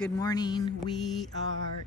Good morning. We are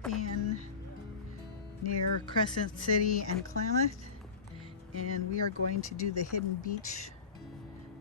near Crescent City and Klamath, and we are going to do the hidden beach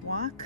walk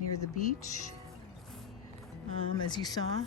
near the beach. As you saw,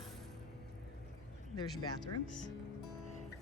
there's bathrooms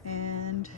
and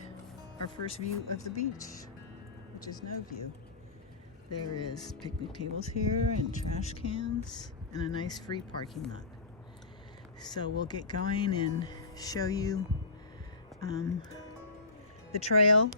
our first view of the beach, which is no view. There is picnic tables here and trash cans and a nice free parking lot. So we'll get going and show you the trail,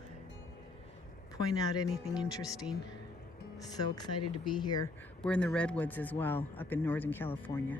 point out anything interesting. So excited to be here. We're in the Redwoods as well, up in Northern California.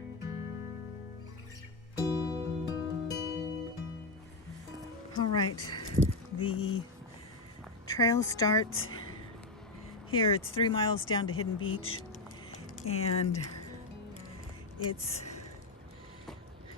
All right, the trail starts here. It's 3 miles down to Hidden Beach, and it's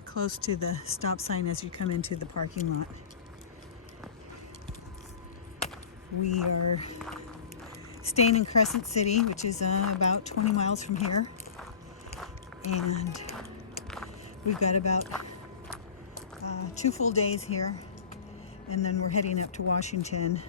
close to the stop sign as you come into the parking lot. We are staying in Crescent City, which is about 20 miles from here, and we've got about 2 full days here, and then we're heading up to Washington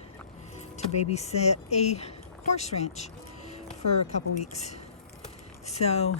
to babysit a horse ranch for a couple weeks. So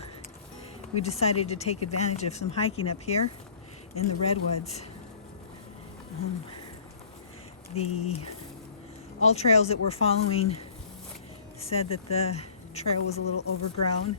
we decided to take advantage of some hiking up here in the Redwoods. The AllTrails that we're following said that the trail was a little overgrown,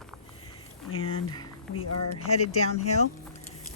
and we are headed downhill.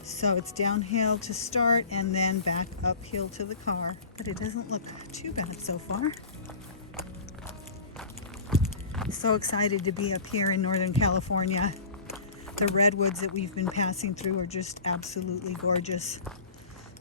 So it's downhill to start and then back uphill to the car, but it doesn't look too bad so far. So excited to be up here in Northern California. The redwoods that we've been passing through are just absolutely gorgeous.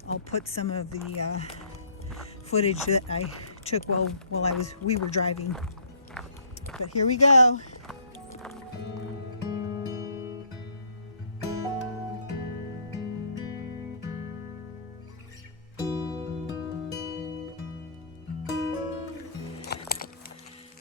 I'll put some of the footage that I took while we were driving. But here we go.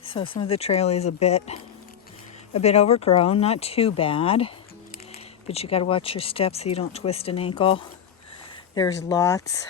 So some of the trail is a bit overgrown, not too bad, but you got to watch your steps so you don't twist an ankle. There's lots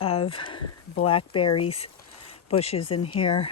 of blackberries bushes in here.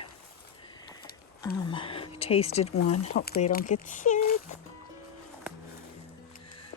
Tasted one. Hopefully I don't get sick.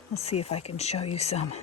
I'll see if I can show you some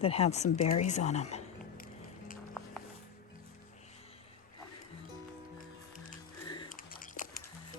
that have some berries on them.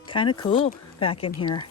Kind of cool back in here.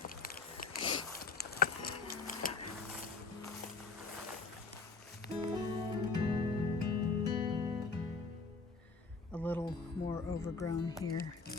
A little more overgrown here. I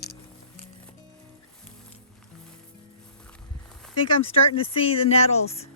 think I'm starting to see the nettles.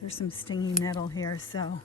There's some stinging nettle here, so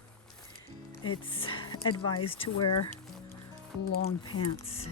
it's advised to wear long pants.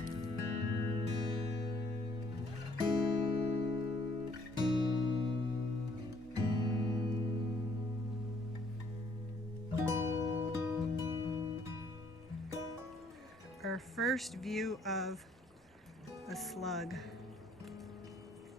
Our first view of a slug.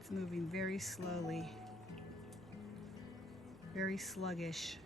It's moving very slowly, very sluggish.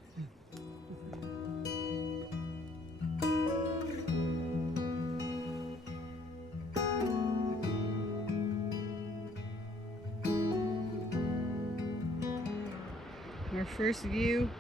Our first view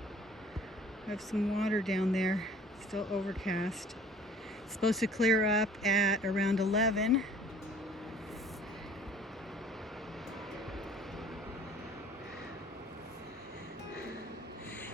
of some water down there, still overcast. It's supposed to clear up at around 11.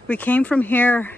We came from here,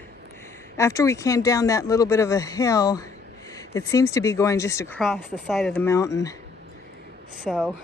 after we came down that little bit of a hill, it seems to be going just across the side of the mountain. So,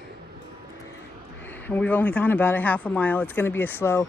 and we've only gone about a half a mile. It's going to be a slow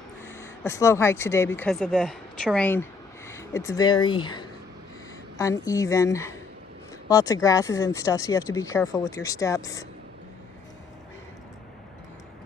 hike today because of the terrain. It's very uneven. Lots of grasses and stuff, so you have to be careful with your steps.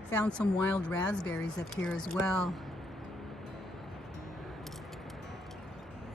Found some wild raspberries up here as well.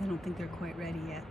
I don't think they're quite ready yet.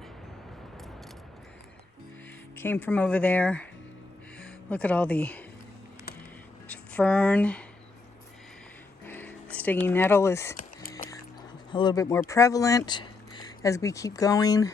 Came from over there. Look at all the fern Stinging nettle is a little bit more prevalent as we keep going,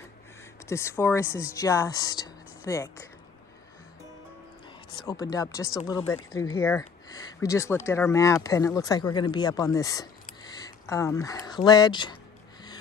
but this forest is just thick. It's opened up just a little bit through here. We just looked at our map and it looks like we're going to be up on this ledge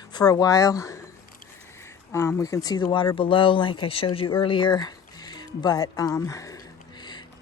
for a while. We can see the water below like I showed you earlier, but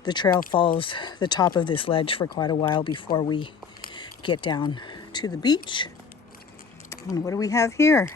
the trail follows the top of this ledge for quite a while before we get down to the beach. And what do we have here?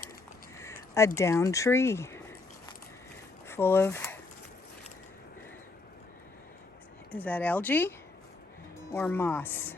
A down tree full of, is that algae or moss?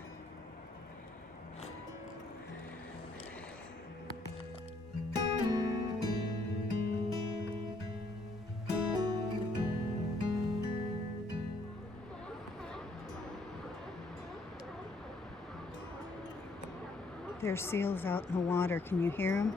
There's seals out in the water. Can you hear them?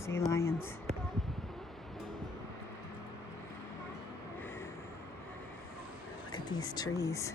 Sea lions. Look at these trees.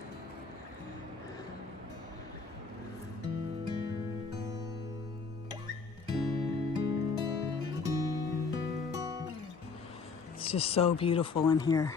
It's just so beautiful in here.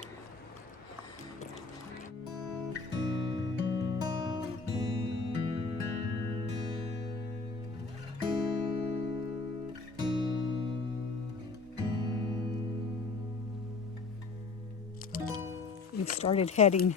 We've started heading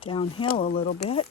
downhill a little bit,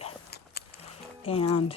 and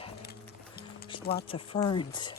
there's lots of ferns.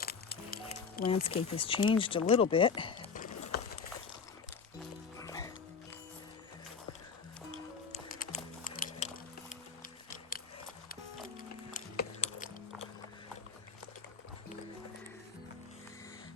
The landscape has changed a little bit.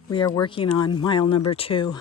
We are working on mile number 2.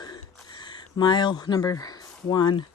Mile number 1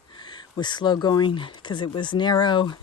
was slow going because it was narrow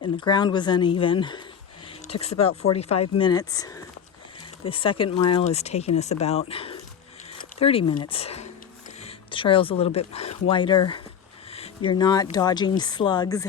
and the ground was uneven. It took us about 45 minutes. The second mile has taken us about 30 minutes. The trail's a little bit wider. You're not dodging slugs.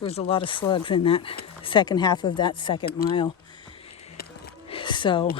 There's a lot of slugs in that second half of that second mile. So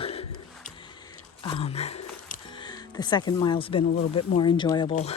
the second mile's been a little bit more enjoyable.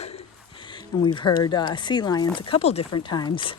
And we've heard sea lions a couple different times.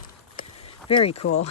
Very cool.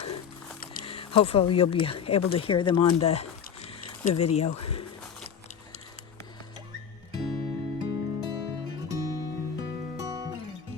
Hopefully you'll be able to hear them on the video.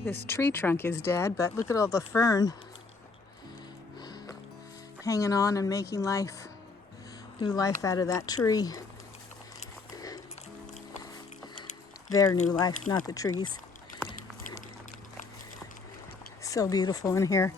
This tree trunk is dead, but look at all the fern hanging on and making new life out of that tree. Their new life, not the trees. So beautiful in here.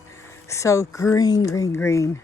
So green, green, green.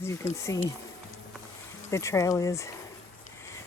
As you can see, the trail is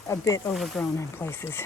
a bit overgrown in places.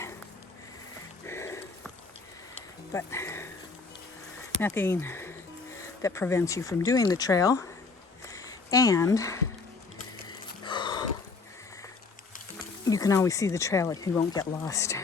But nothing that prevents you from doing the trail. And you can always see the trail and you won't get lost.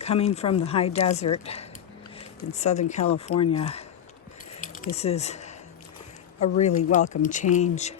Coming from the high desert in Southern California, this is a really welcome change.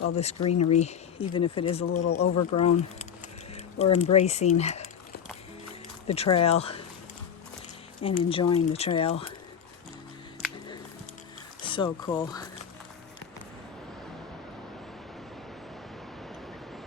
All this greenery, even if it is a little overgrown, or embracing the trail and enjoying the trail. So cool.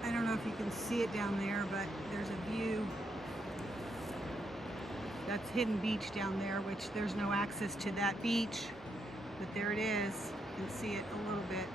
I don't know if you can see it down there, but there's a view. That's Hidden Beach down there, which there's no access to that beach, but there it is. You can see it a little bit.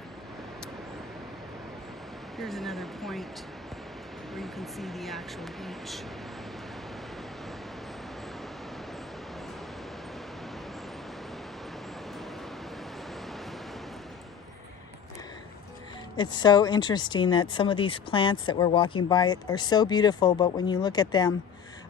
Here's another point where you can see the actual beach. It's so interesting that some of these plants that we're walking by are so beautiful, but when you look at them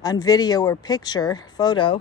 on video or photo,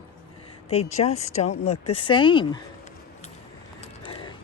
They just don't look the same.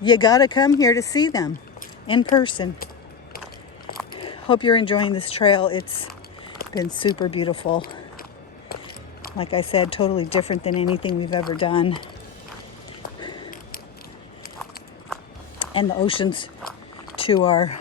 You gotta come here to see them in person. Hope you're enjoying this trail. It's been super beautiful. Like I said, totally different than anything we've ever done. And the ocean's to our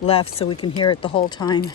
left, so we can hear it the whole time.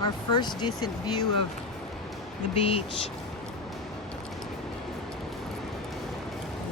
Our first decent view of the beach.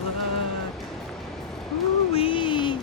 Look. Ooh-wee.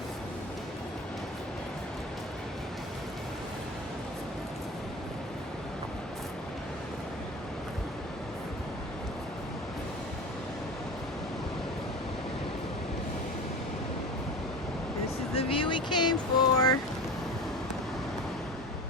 This is the view we came for.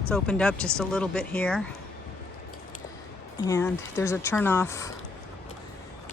It's opened up just a little bit here, and there's a turnoff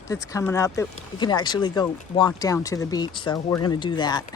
that's coming up that you can actually go walk down to the beach, so we're going to do that.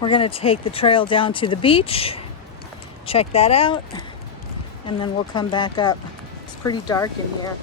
We're going to take the trail down to the beach, check that out, and then we'll come back up. It's pretty dark in here.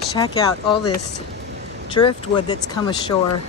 Check out all this driftwood that's come ashore.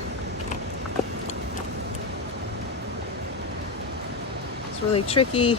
It's really tricky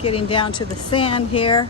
getting down to the sand here,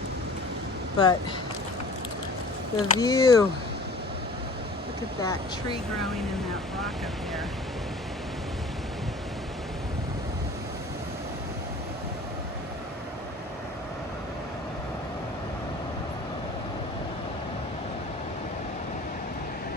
but the view, look at that tree growing in that rock up there.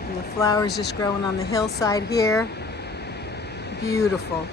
And the flowers just growing on the hillside here. Beautiful.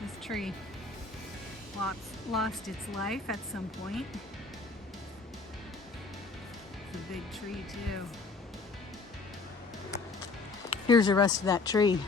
This tree lost its life at some point. It's a big tree too. Here's the rest of that tree.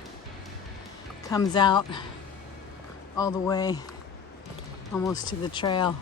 Comes out all the way almost to the trail.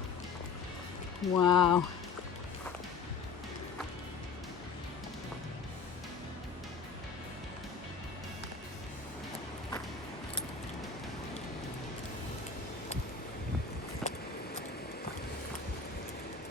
Wow.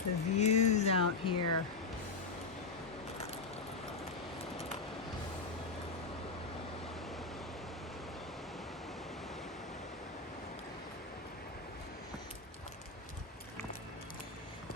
The views out here.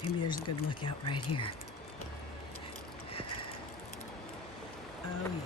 Maybe there's a good lookout right here. Oh yeah.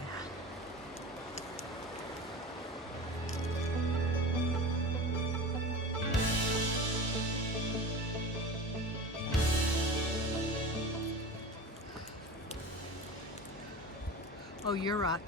Oh, your rock.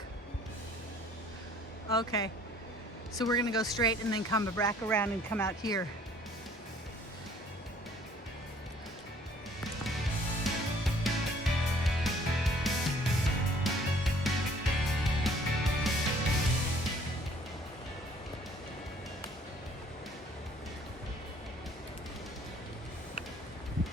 Okay. So we're gonna go straight and then come back around and come out here.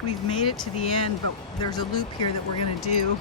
We've made it to the end, but there's a loop here that we're gonna do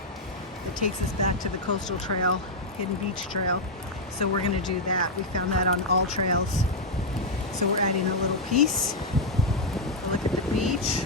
that takes us back to the coastal trail, Hidden Beach Trail. So we're gonna do that. We found that on AllTrails. So we're adding a little piece. Look at the beach.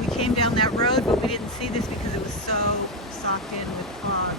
We came down that road, but we didn't see this because it was so socked in with fog.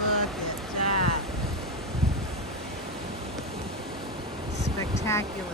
Look at that. Spectacular.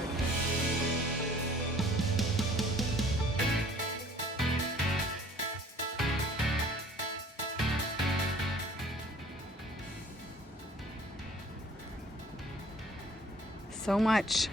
So much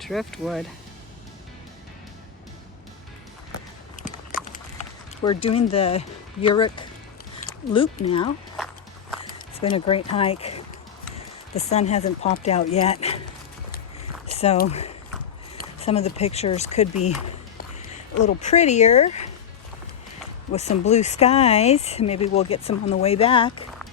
driftwood. We're doing the Uruk Loop now. It's been a great hike. The sun hasn't popped out yet, so some of the pictures could be a little prettier with some blue skies. Maybe we'll get some on the way back.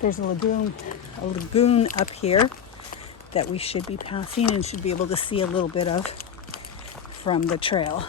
There's a lagoon up here that we should be passing and should be able to see a little bit of from the trail.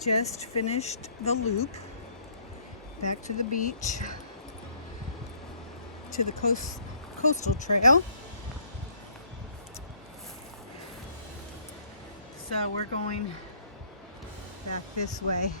Just finished the loop back to the beach, to the coastal trail. So we're going back this way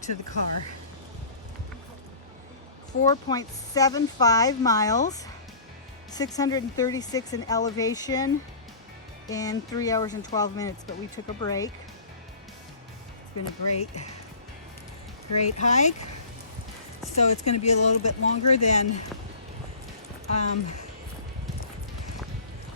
to the car. 4.75 miles, 636 in elevation in 3 hours and 12 minutes, but we took a break. It's been a great hike. So it's going to be a little bit longer than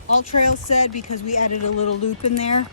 AllTrails said, because we added a little loop in there,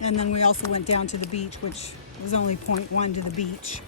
and then we also went down to the beach, which was only 0.1 to the beach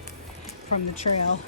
from the trail.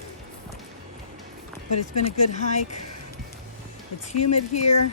But it's been a good hike. It's humid here,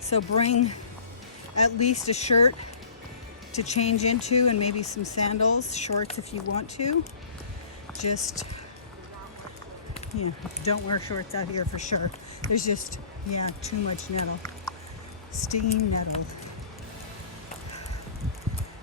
so bring at least a shirt to change into and maybe some sandals, shorts if you want to. Just, you know, don't wear shorts out here for sure. There's just, too much nettle. Stinging nettle.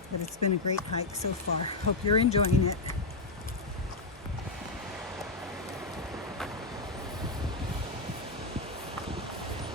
But it's been a great hike so far. Hope you're enjoying it.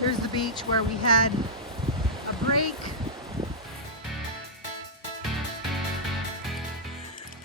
Here's the beach where we had a break.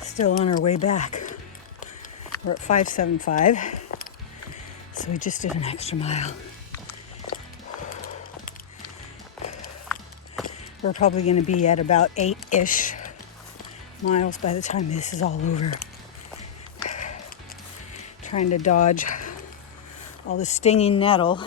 Still on our way back. We're at 575, so we just did an extra mile. We're probably going to be at about 8-ish miles by the time this is all over. Trying to dodge all the stinging nettle.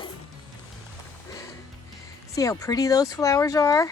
See how pretty those flowers are?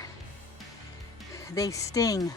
They sting.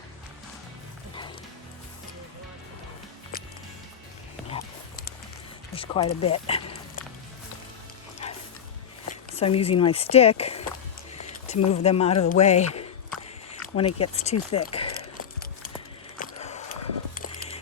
There's quite a bit. So I'm using my stick to move them out of the way when it gets too thick.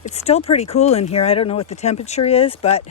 It's still pretty cool in here. I don't know what the temperature is, but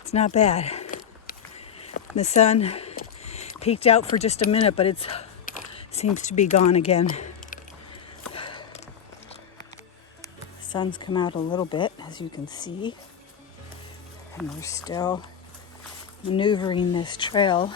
it's not bad. The sun peeked out for just a minute, but it's seems to be gone again. Sun's come out a little bit, as you can see, and we're still maneuvering this trail.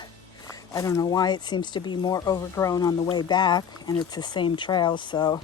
I don't know why it seems to be more overgrown on the way back, and it's the same trail, so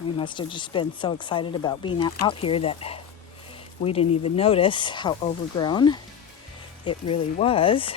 we must have just been so excited about being out here that we didn't even notice how overgrown it really was.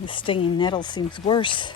The stinging nettle seems worse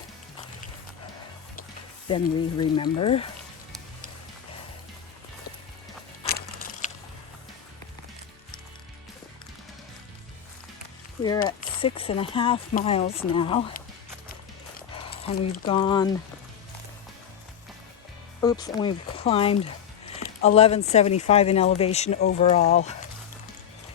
than we remember. We're at 6.5 miles now, and we've gone, and we've climbed 1175 in elevation overall.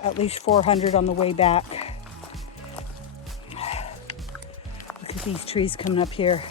At least 400 on the way back. Look at these trees coming up here.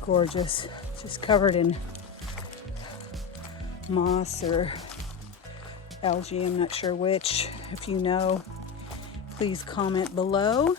Gorgeous. Just covered in moss or algae, I'm not sure which. If you know, please comment below.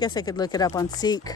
Guess I could look it up on Seek.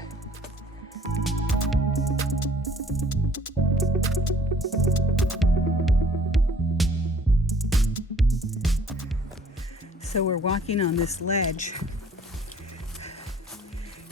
So we're walking on this ledge,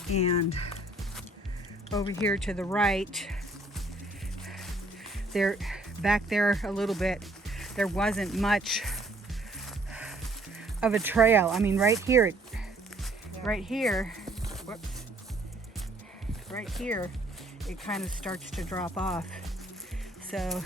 and over here to the right, back there a little bit, there wasn't much of a trail. I mean, right here, it kind of starts to drop off. So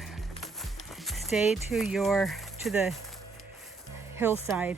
stay to the hillside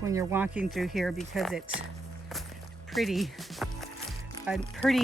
when you're walking through here, because it's a pretty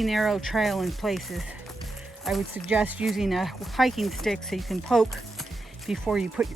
narrow trail in places. I would suggest using a hiking stick so you can poke before you put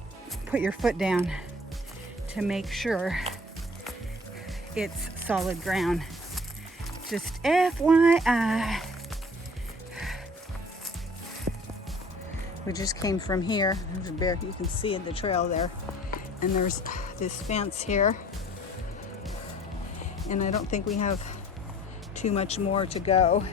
your foot down to make sure it's solid ground. Just FYI. We just came from here. There's a bear, you can see in the trail there. And there's this fence here. And I don't think we have too much more to go.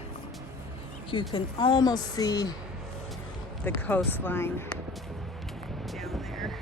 You can almost see the coastline down there.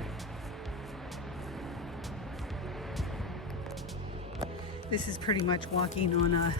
This is pretty much walking on a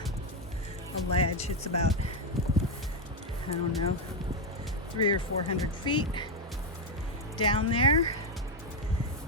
ledge. It's about, I don't know, 300 or 400 feet down there.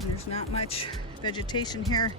And there's not much vegetation here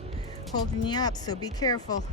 holding you up, so be careful.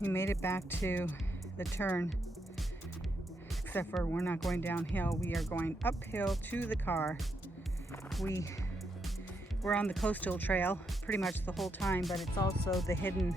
We made it back to the turn, except for we're not going downhill. We are going uphill to the car. We're on the coastal trail pretty much the whole time, but it's also the hidden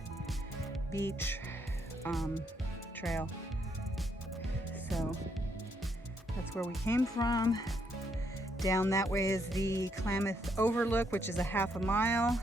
beach trail. So that's where we came from. Down that way is the Klamath overlook, which is a half a mile.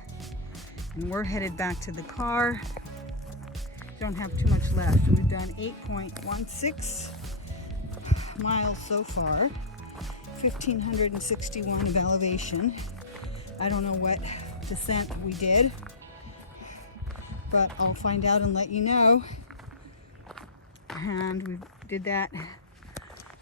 And we're headed back to the car. Don't have too much left. We've done 8.16 miles so far. 1,561 of elevation. I don't know what descent we did, but I'll find out and let you know. And we did that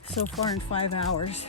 so far in 5 hours.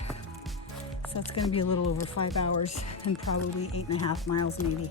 So it's going to be a little over 5 hours and probably 8.5 miles maybe.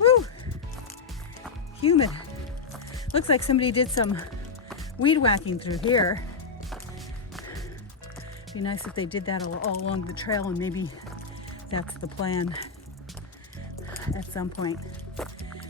Woo! Humid. Looks like somebody did some weed whacking through here. Be nice if they did that all along the trail, and maybe that's the plan at some point,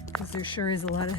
because there sure is a lot of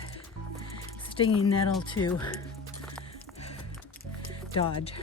stinging nettle to dodge.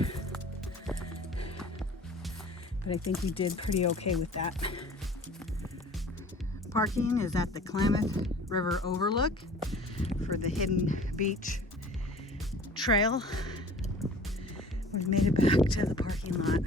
But I think we did pretty okay with that. Parking is at the Klamath River Overlook for the Hidden Beach Trail. We've made it back to the parking lot.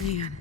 Man,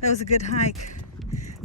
that was a good hike.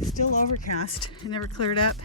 Still overcast. It never cleared up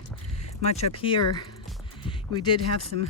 much up here. We did have some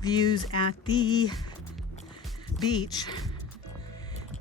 views at the beach,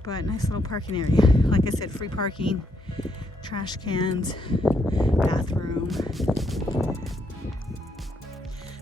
But nice little parking area. Like I said, free parking, trash cans, bathroom.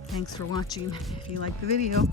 Thanks for watching. If you like the video,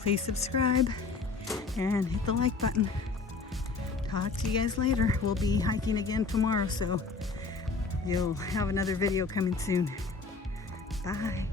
please subscribe and hit the like button. Talk to you guys later. We'll be hiking again tomorrow, so you'll have another video coming soon. Bye.